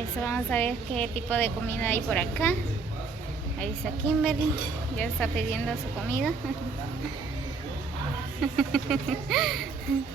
Pues vamos a ver qué tipo de comida hay por acá. Ahí está Kimberly, ya está pidiendo su comida.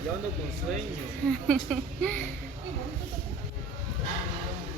Yo ando con sueño.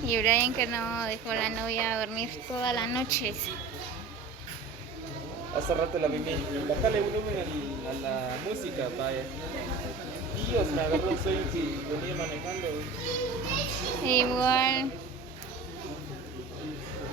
Y Brian, que no dejó a la novia dormir toda la noche. Hace rato la mimi. Bájale volumen a la música, vaya. Dios, me agarró un sueño que venía manejando. Igual,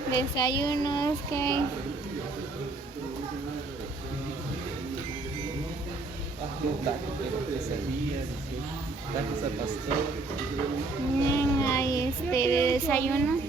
desayunos que hay. Ah, qué taco, qué quesadillas, tacos al pastor. Hay de desayuno.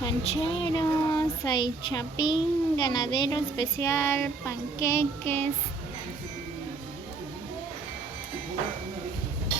Rancheros, hay chapín, ganadero especial, panqueques.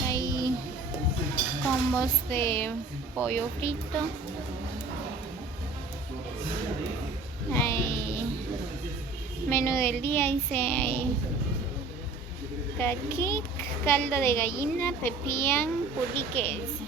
Hay combos de pollo frito. Hay menú del día, dice hay caquic, caldo de gallina, pepián, puriques.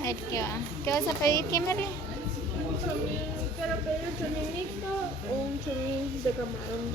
A ver qué va. ¿Qué vas a pedir, Kimberly? Un chomín, quiero pedir un chomín mixto o un chomín de camarón.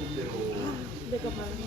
De camarón.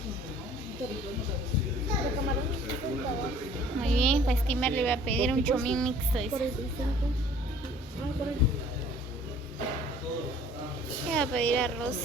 De camarón. Muy bien, pues Kimberly va a pedir un chomín mixto. Dice. 45. Ah, 40. ¿Qué va a pedir? Arroz.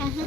Ajá.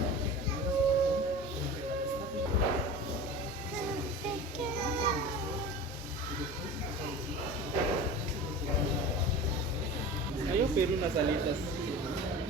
Ah, yo pedí unas alitas.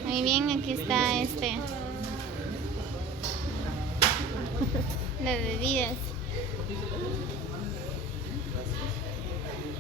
Muy bien, aquí está las bebidas.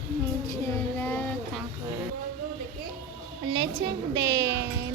Michelada, cancún. ¿De qué? ¿Leche?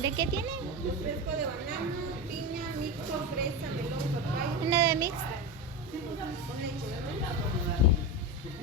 ¿De qué tiene? Refresco de banana, piña, mixto, fresa, melón, papaya. Una de mix. Con leche, ¿verdad?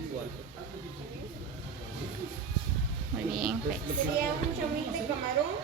Igual. Muy bien, pues. Sería un chomín de camarón,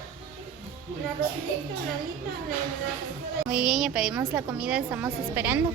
un arroz mixto, una alita, una Muy bien, ya pedimos la comida, estamos esperando.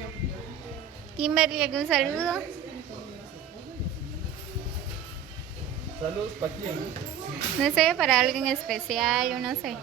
Kimberly, ¿algún saludo? Saludos, ¿para quién? No sé, para alguien especial, yo no sé.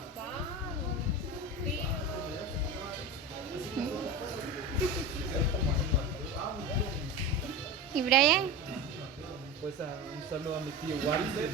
¿Y Brian? Pues un saludo a mi tío Walter,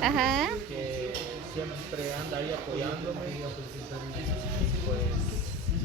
Ajá. que siempre anda ahí apoyándome. Pues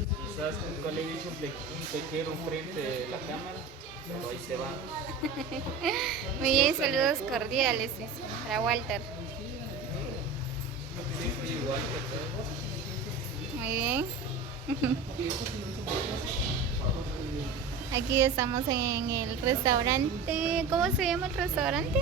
quizás nunca le he dicho un tequero frente de la cámara, pero ahí se va. Muy bien, saludos cordiales dice, para Walter. Sí, tío Walter. Muy bien. Aquí estamos en el restaurante. ¿Cómo se llama el restaurante?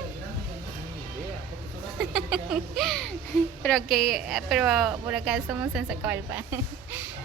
pero por acá estamos en Zacabalpa.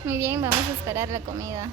Muy bien, vamos a esperar la comida.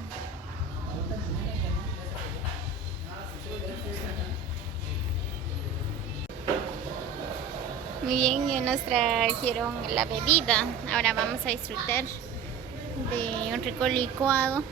Muy bien, ya nos trajeron la bebida. Ahora vamos a disfrutar de un rico licuado.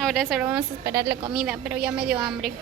Ahora solo vamos a esperar la comida, pero ya me dio hambre.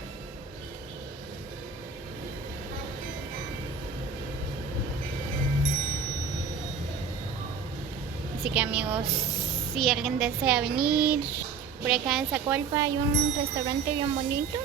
Así que amigos, si alguien desea venir, por acá en Zacualpa hay un restaurante bien bonito.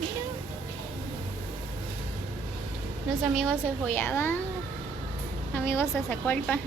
Mira. Los amigos de Joyada, amigos de Zacualpa.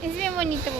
Es bien bonito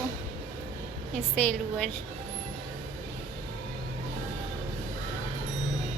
este lugar.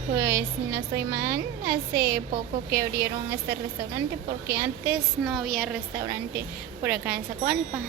Pues si no estoy mal, hace poco que abrieron este restaurante porque antes no había restaurante por acá en Zacualpa.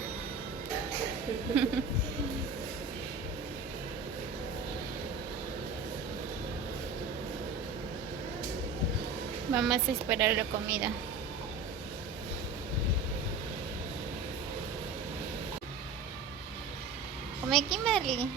Vamos a esperar la comida. Come Kimberly.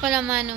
Con la mano.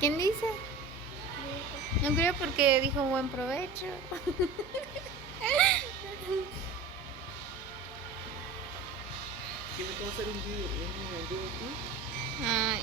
¿Quién dice? No creo porque dijo buen provecho. ¿Quién me va a hacer un video aquí? Ay,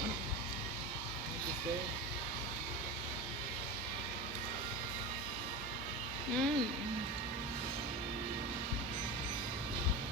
Usted.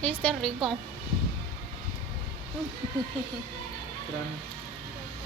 está rico. Fran,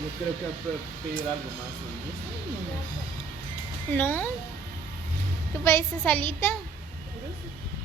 yo creo que voy a pedir algo más. ¿No? ¿Tú pediste salita?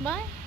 Bye.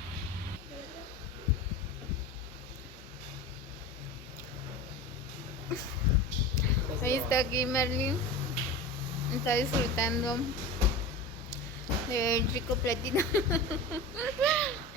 Ahí está Kimberly. Está disfrutando del rico platito.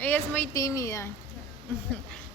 Ella es muy tímida,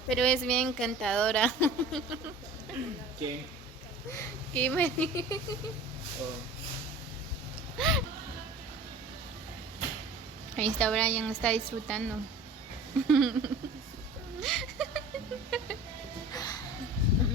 pero es bien encantadora. ¿Quién? Kimberly. Oh. Ahí está Brian, está disfrutando.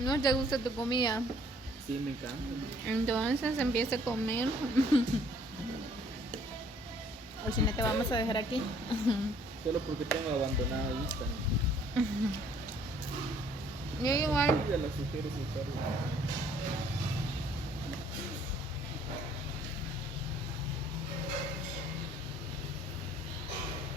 ¿No te gusta tu comida? Sí, me encanta. Entonces empieza a comer. O si no te vamos a dejar aquí. Solo porque tengo abandonado Instagram. Yo igual. Ya la sugiero usarlo.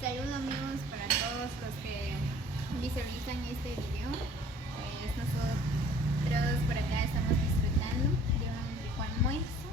Saludos amigos para todos los que visualizan este video. Pues nosotros por acá estamos disfrutando de un rico almuerzo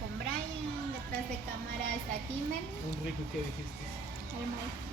con Brian. Detrás de cámara está Kimberly. Un rico que dijiste. Almuerzo.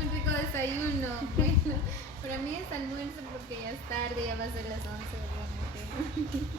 Un rico desayuno. Bueno, para mí es almuerzo porque ya es tarde, ya va a ser las 11 obviamente.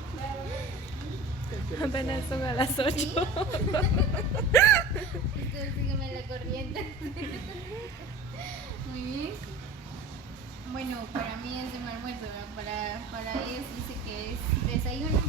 Apenas son a las 8. ¿Sí? Ustedes sígueme la corriente. Muy bien. Bueno, para mí es un almuerzo, ¿verdad? Para ellos dice que es desayuno.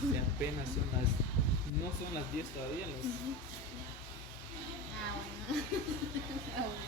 Sí, apenas son las... No son las 10 todavía. Ah, bueno. Ah, bueno.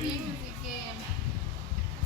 Bien, así que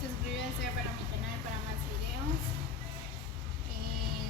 suscríbanse para mi canal para más videos.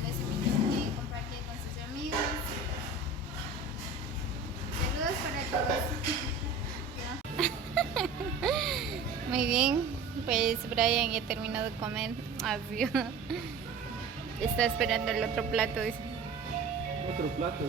Les invito a compartir con sus amigos. Saludos para todos. Muy bien, pues Brian ya terminó de comer. Así. Está esperando el otro plato. Dice. Otro plato.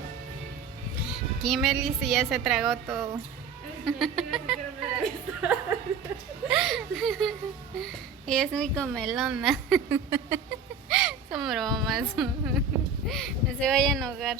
Kimberly sí ya se tragó todo. Ella es muy comelona. Son bromas. No se vaya a enojar.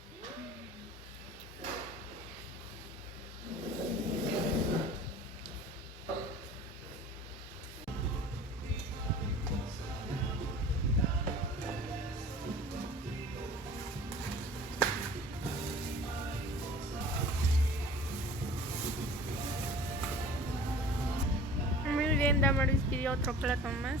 Muy bien, Damaris pidió otro plato más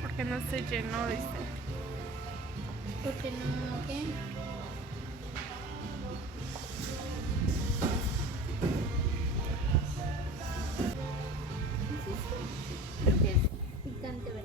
porque no se llenó, dice. ¿Por qué no? ¿Qué? Creo que es picante, ¿verdad?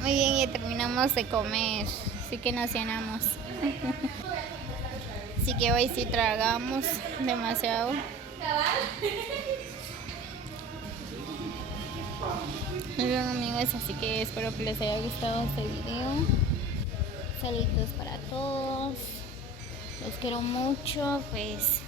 Muy bien, ya terminamos de comer, así que nos llenamos. Así que hoy sí tragamos demasiado. Muy bien amigos, así que espero que les haya gustado este video. Saludos para todos. Los quiero mucho, pues.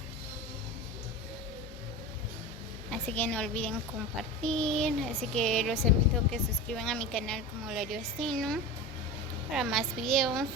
Así que no olviden compartir. Así que los invito a que se suscriban a mi canal como Horario Destino para más videos.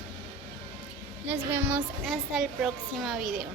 Nos vemos hasta el próximo video.